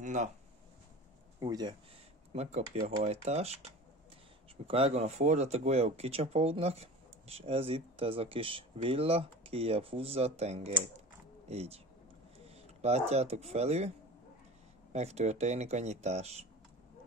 Na, ugye, megkapja a hajtást, és mikor ágon a fordat, a golyók kicsapódnak, és ez itt, ez a kis villa, kijjebb húzza a tengelyt. Így. Látjátok felül, megtörténik a nyitás.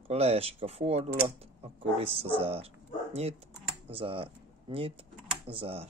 Akkor leesik a fordulat, akkor visszazár. Nyit, zár, nyit, zár.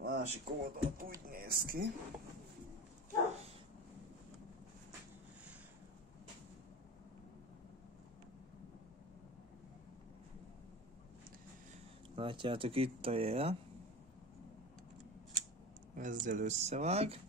A másik oldal úgy néz ki. Látjátok, itt a jel. Ezzel összevág.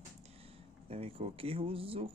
De mikor kihúzzuk,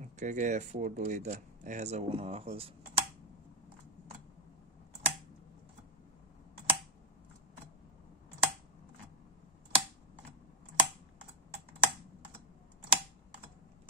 akkor elfordul ide, ehhez a vonalhoz.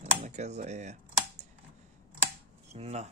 Ennek ez a jel. Na.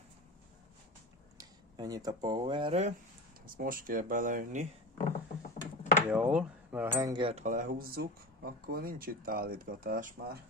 Ennyit a powerről. Ezt most kell beleönni. Jól, mert a hengert, ha lehúzzuk, akkor nincs itt állítgatás már.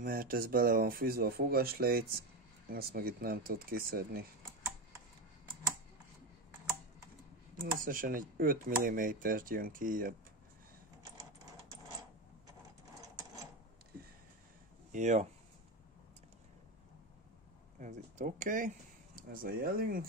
Mert ez bele van fűzve a fogasléc, azt meg itt nem tud kiszedni. Összesen egy 5 mm-t jön kijebb. Jó. Ez itt oké. Ez a jelünk.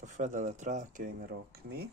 A fedelet rá kéne rakni.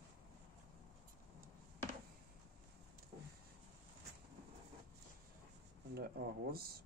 De ahhoz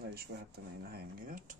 le is vehetem én a hengert.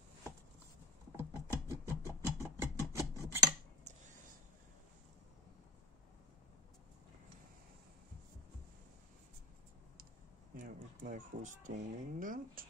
Jó, itt meghúztunk mindent.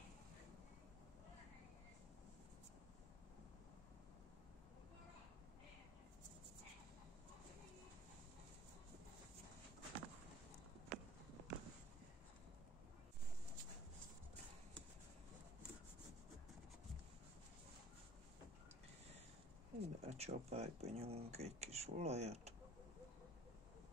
De a csapályba nyomunk egy kis olajat.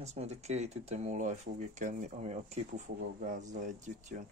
Ezt majd a 2 ütem olaj fogja kenni, ami a kipufogó gázzal együtt jön.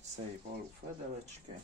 Szép alú fedelecske.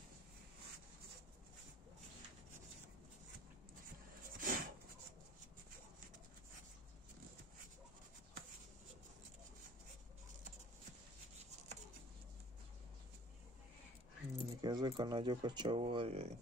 Ezek a nagyok a csavarjai.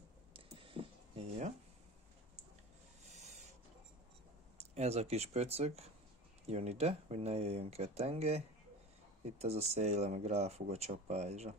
Ja. Ez a kis pöcök jön ide, hogy ne jöjjön ki a tengely. Itt ez a széle meg ráfog a csapályra.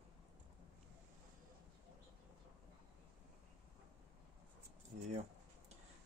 Jó.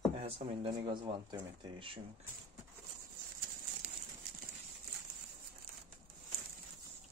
Ehhez, ha minden igaz, van tömítésünk.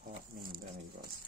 Ha minden igaz.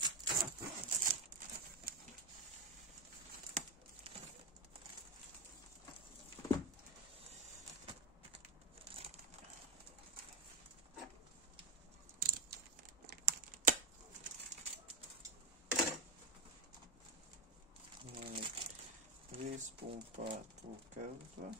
Vízpumpától kezdve.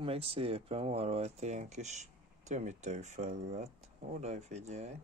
Még szépen van rajta ilyen kis tömítő felület. Oda figyelj!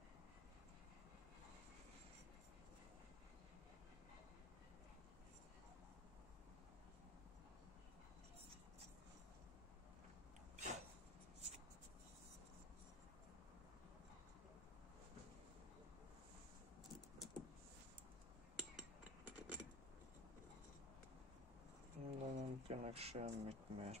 De nem kérnek semmit, mert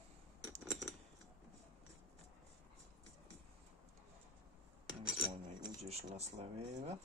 ez majd még úgyis lesz levéve.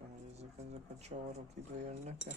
Nézzük, ezek a csarok ide jönnek-e.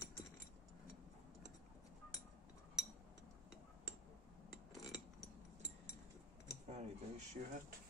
Már ide is jöhet.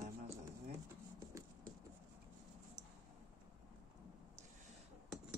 Nem, ez ezért.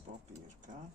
Papír kell.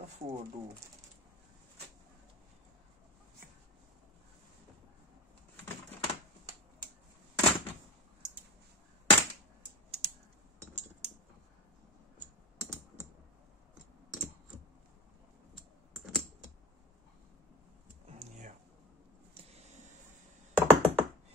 Elfordul.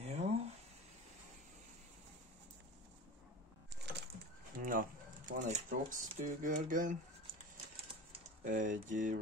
Jó. Na, van egy Prox tűgörgön. Egy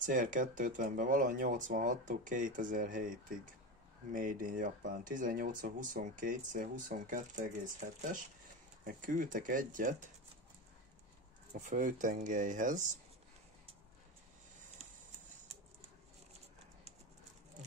CR250-ben valahol 86-tól 2007-ig. Made in Japan. 18-22-22,7-es. Meg küldtek egyet a főtengelyhez.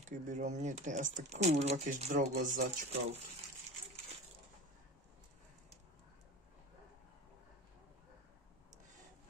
Kibírom nyitni ezt a kurva kis drogos zacskót.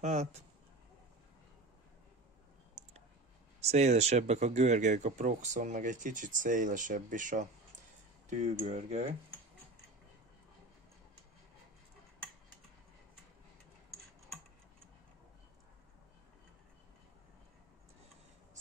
Hát szélesebbek a görgelyek a Proxon, meg egy kicsit szélesebb is a tűgörgely.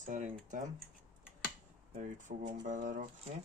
Szerintem őt fogom belerakni,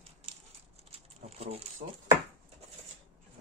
a Proxot.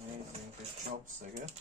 Nézzünk egy csapszeget.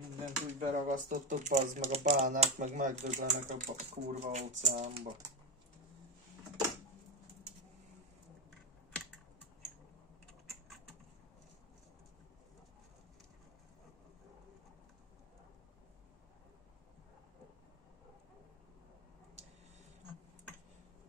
Mindent úgy beragasztottok, bazd meg a bánák, meg megdöglenek a kurva óceánba.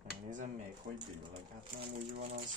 Megnézem még, hogy billeg, hát nem úgy van az.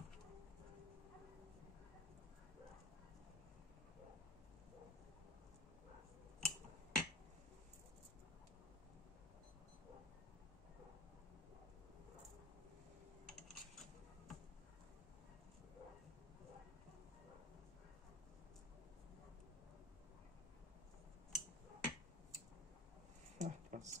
Azt.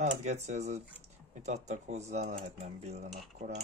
Hát geci, ez a, mit adtak hozzá, lehet nem billen akkorán.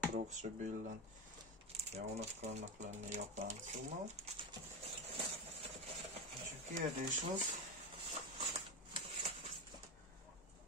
Prox se billen. Jónak akarnak lenni japán szuma. És a kérdés az,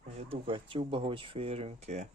hogy a dugattyúba hogy férünk el.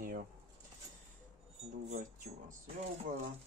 Jó. Dugattyú az jó van.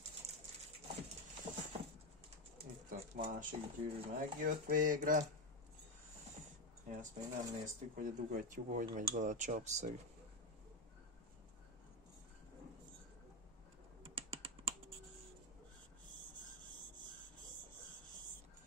Itt a másik gyűrű megjött végre. Ezt még nem néztük, hogy a dugattyúba hogy megy bele a csapszög.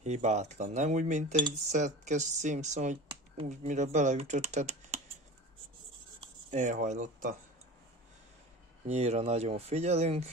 Hibátlan, nem úgy, mint egy szetkes Simpson, hogy úgy mire beleütötted, elhajlott a nyíra, nagyon figyelünk.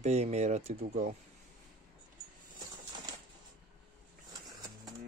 B méretű dugó.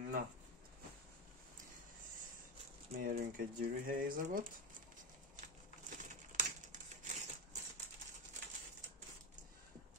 Na. Mérünk egy gyűrűhézagot.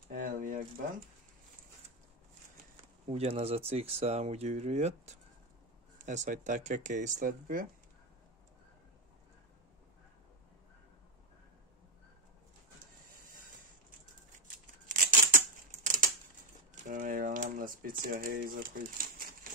Elviekben ugyanaz a cikk számú gyűrű jött. Ezt hagyták ki a készletből. Remélem nem lesz pici a hézak, hogy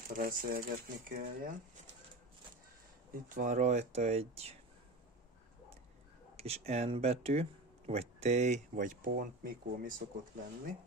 reszelgetni kelljen. Itt van rajta egy kis N betű, vagy T, vagy pont, mikor mi szokott lenni.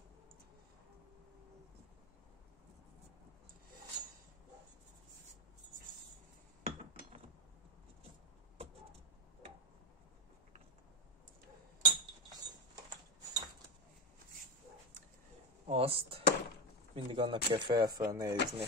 Azt mindig annak kell felnézni.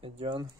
Egy olyan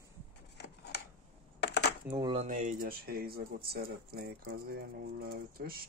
0,4-es hézagot szeretnék azért, 0,5-öst.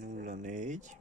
Nulla négy.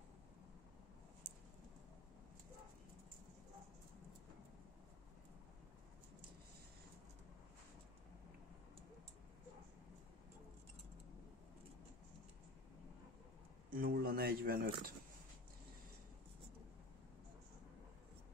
Nulla 45.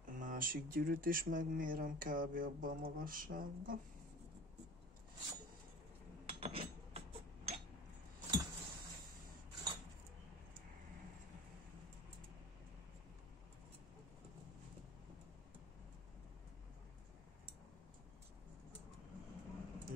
A másik gyűrűt is megmérem kb. Abba a magasságba.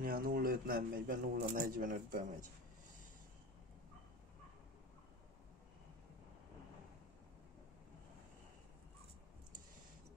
Ja, 0,5 nem megy be, 0,45-ben megy.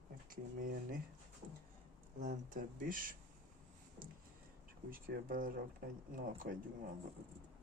Meg kell mérni lentebb is. És úgy kell belerakni, hogy ne akadjunk abba a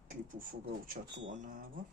kipufogó csatornába.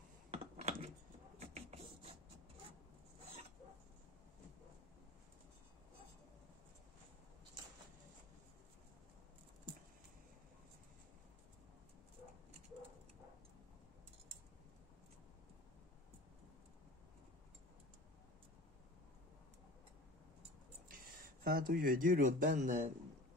Hát úgy, hogy gyűrű ott benne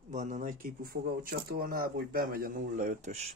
van a nagy kipufogó csatornában, hogy bemegy a 0,5-ös.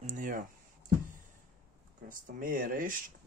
Ja. Akkor ezt a mérést.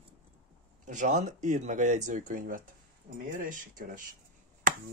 Jean, írd meg a jegyzőkönyvet. A mérés sikeres.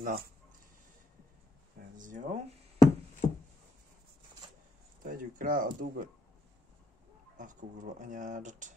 Na. Ez jó. Tegyük rá a dugat. A kurva anyádat.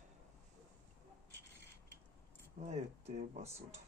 Lejöttél, baszod.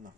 Na.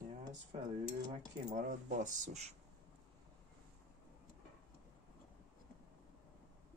Ja, ez felülről meg kimarad, basszus.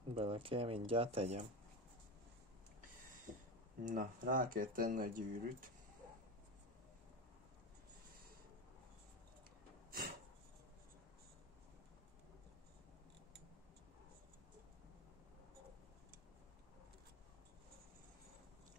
Bele kell mindjárt tegyem. Na, rá kell tenni a gyűrűt.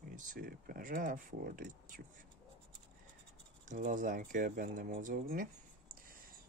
Így szépen ráfordítjuk. Lazán kell benne mozogni.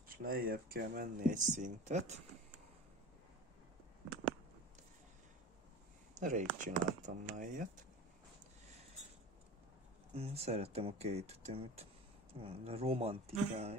És lejjebb kell menni egy szintet. Rég csináltam már ilyet. Szeretem a két üteműt. A romantikája.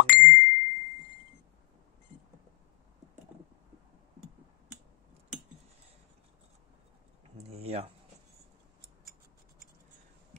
Ja.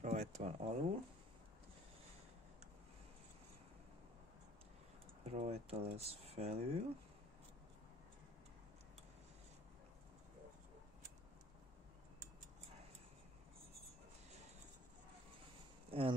Rajta van alul. Rajta lesz felül.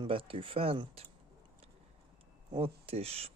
M betű fent, ott is.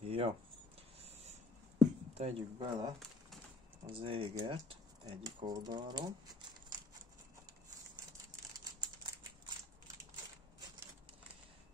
Jó. Tegyük bele az égert egyik oldalról.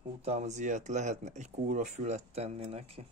Utána az ilyet lehetne egy kúra fület tenni neki.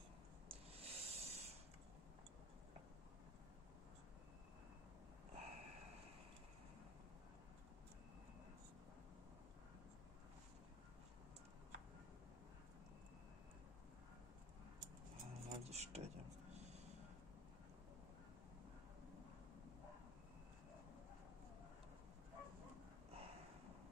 Hogy is tegyem.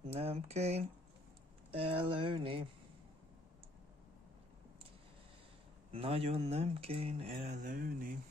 Nem kell előni. Nagyon nem kell előni.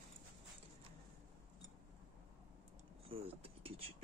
Egy kicsit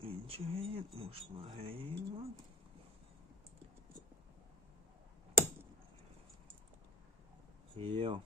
nincs helyén, most már helyén van. Jó.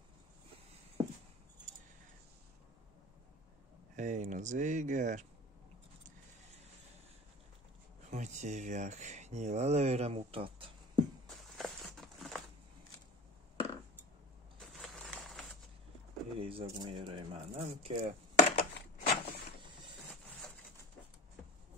Helyén az éger. Hogy hívják? Nyíl előre mutat. Irizagmérői már nem kell.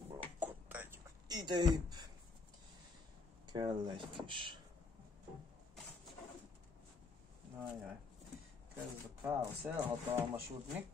Blokkot tegyük idejébb. Kell egy kis. Ajaj. Kezd a káosz elhatalmasodni.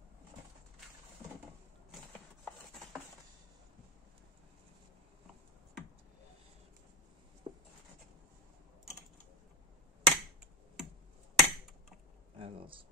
Ez az.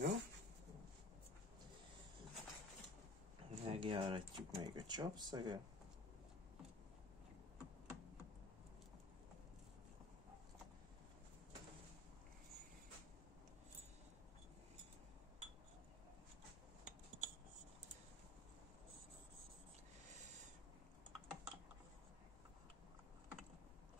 Jó. Megjáratjuk még a csapszeget.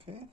Oké.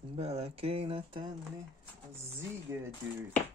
Bele kéne tenni a zigegyűt.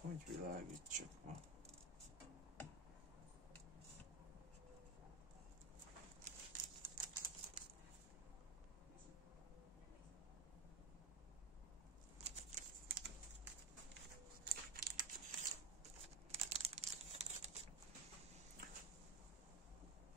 Hogy világítsak ma?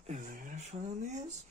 Előre felnéz.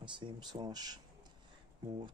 A Simpsons mód.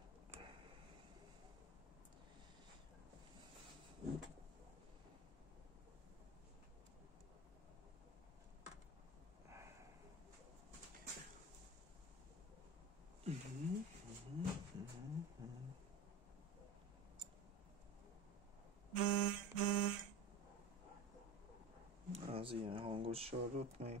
Az ilyen hangos sorot még.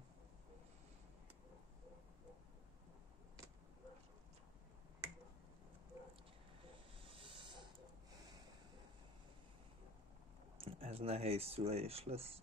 Ez nehéz szülés lesz.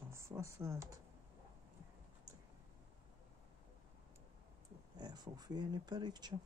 A faszát. El fog félni pedig csak.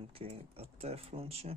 nem kell a teflont se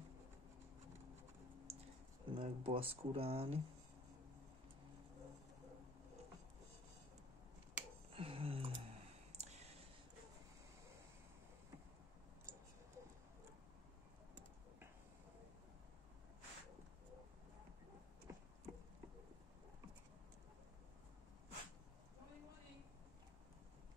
megbaszkurálni.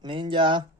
Mindjárt.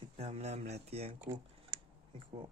Itt nem lehet ilyenkor, mikor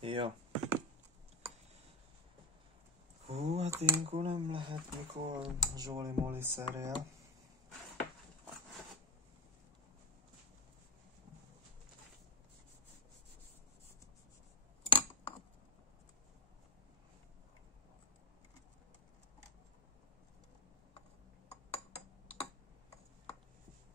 ja. Hú, hát ilyenkor nem lehet, mikor Zsoli Moli szerel.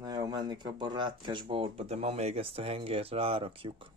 Na jó, mennék abba a rátkás boltba, de ma még ezt a hengert rárakjuk.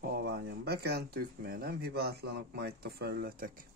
Halványan bekentük, mert nem hibátlanok ma itt a felületek.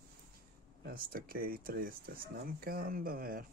Ezt a két részt, ezt nem kell be, mert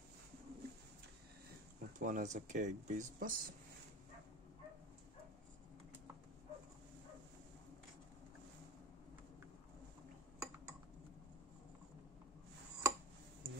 ott van ez a kék bizbasz.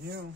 Jó.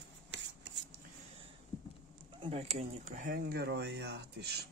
Bekenjük a henger alját is.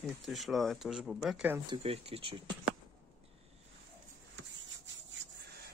Itt is lajtosba bekentük egy kicsit.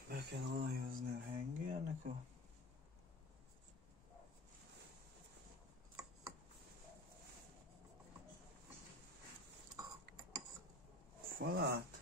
Be kell olajozni a hengernek a falát.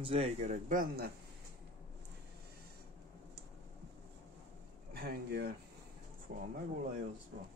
Zégerek benne. Henger fal megolajozva.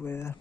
pulóver.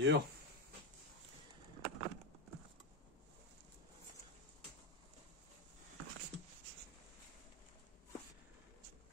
Jó.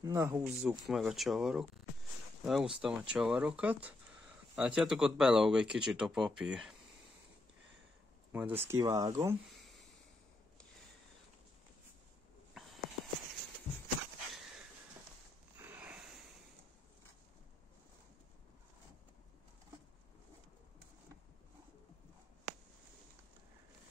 Na, húzzuk meg a csavarok. Lehúztam a csavarokat. Látjátok, ott belóg egy kicsit a papír. Majd ezt kivágom.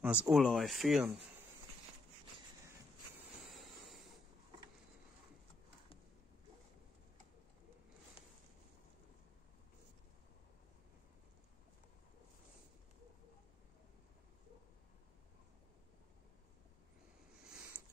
Az olajfilm.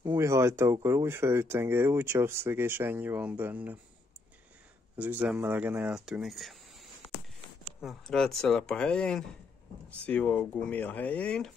Új hajtókor, új főtengely, új csapszög, és ennyi van benne. Az üzemmelegen eltűnik. Redszelep a helyén, szívógumi a helyén.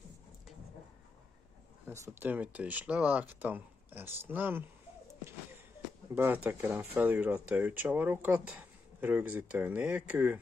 Ezt a tömítést is levágtam, ezt nem. Beltekerem felülre a tejcsavarokat, rögzítő nélkül.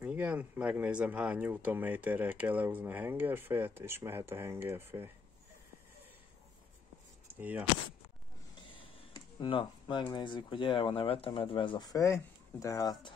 Igen, megnézem hány newtonméterrel kell lehúzni a hengerfejet, és mehet a hengerfej. Ja. Na, megnézzük, hogy el van-e vetemedve ez a fej, de hát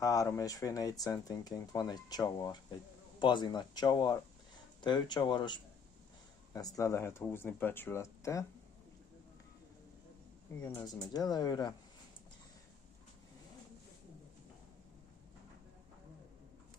3,5-4 centinként van egy csavar, egy pazi nagy csavar, tőcsavaros, ezt le lehet húzni becsülettel. Igen, ez megy előre.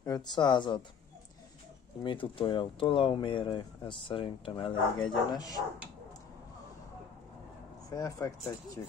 Ötszázad. Mit utolja a tolómérő, ez szerintem elég egyenes. Felfektetjük.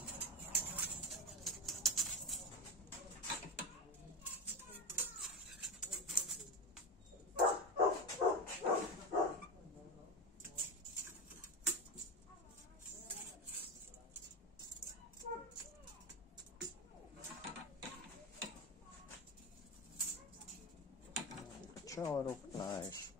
Csavaroknál is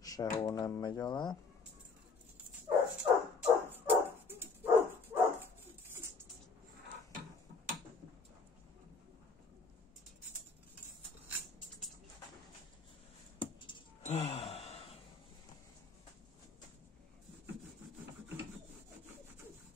sehol nem megy alá.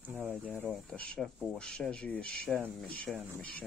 Ne legyen rajta se pó, se zsír, semmi. És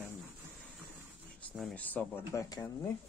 ezt nem is szabad bekenni.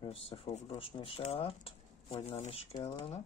Összefogdosni se árt, vagy nem is kellene.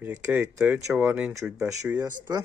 Ugye két tőcsavar nincs úgy besüllyesztve,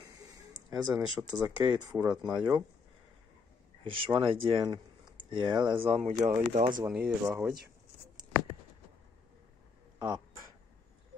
ezen is ott az a két furat nagyobb, és van egy ilyen jel, ez amúgy ide az van írva, hogy up.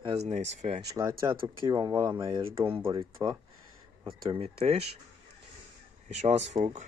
Ez néz fel, és látjátok, ki van valamelyes domborítva a tömítés, és az fog,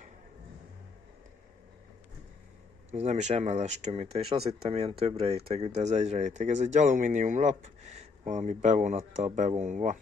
ez nem is MLS tömítés, azt hittem ilyen több rétegű, de ez egy réteg. Ez egy alumínium lap, valami bevonattal bevonva.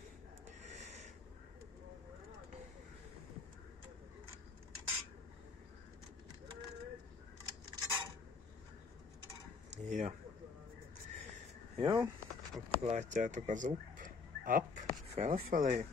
Ja. Jó, akkor látjátok az up, felfelé.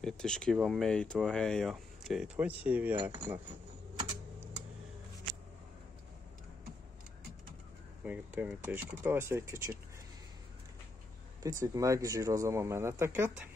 Itt is ki van mélyítve a hely a két, hogy hívjáknak? Még a tömítés kitartja egy kicsit. Picit megzsírozom a meneteket,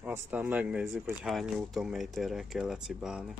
aztán megnézzük, hogy hány newtonméterrel kell lecibálni.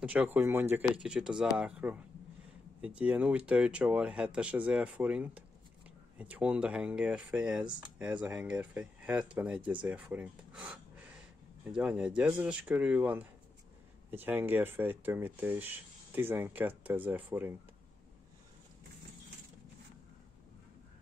Csak hogy mondjak egy kicsit az árakról. Egy ilyen új tőcsavar 7000 forint. Egy Honda hengerfej, ez a hengerfej, 71 000 forint. Egy anya 1000-es körül van, egy hengerfej tömítés 12 000 forint.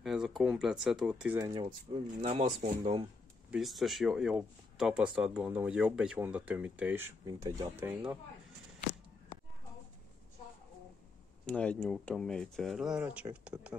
Ez a komplet Seto 18, nem azt mondom, biztos jobb tapasztalatban mondom, hogy jobb egy Honda tömítés, mint egy Athenanak. Na, 1 Nm lerecsegtetem.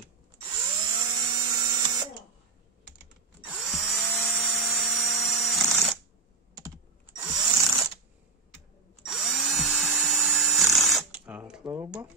Átlóba.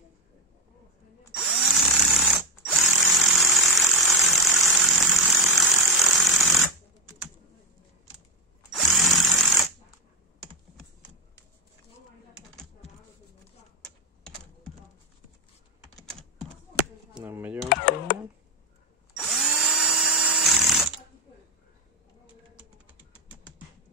Nem megy olyan könnyen.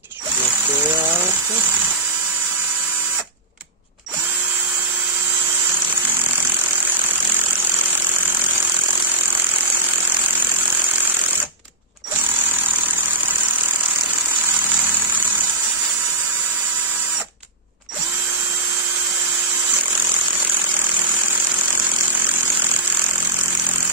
Kicsit megfőjállítva.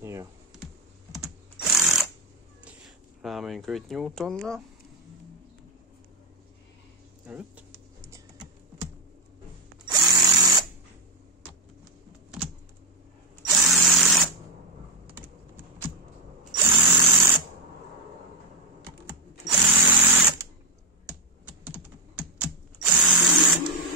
Jó. Rámegyünk 5 Newtonnal. 5.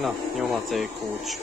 Na, nyomatékkulcs.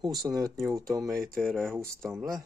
25 Nm-re húztam le.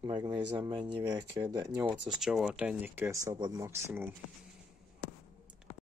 Megnézem mennyivel kell, de 8-as csavart ennyi kell szabad maximum.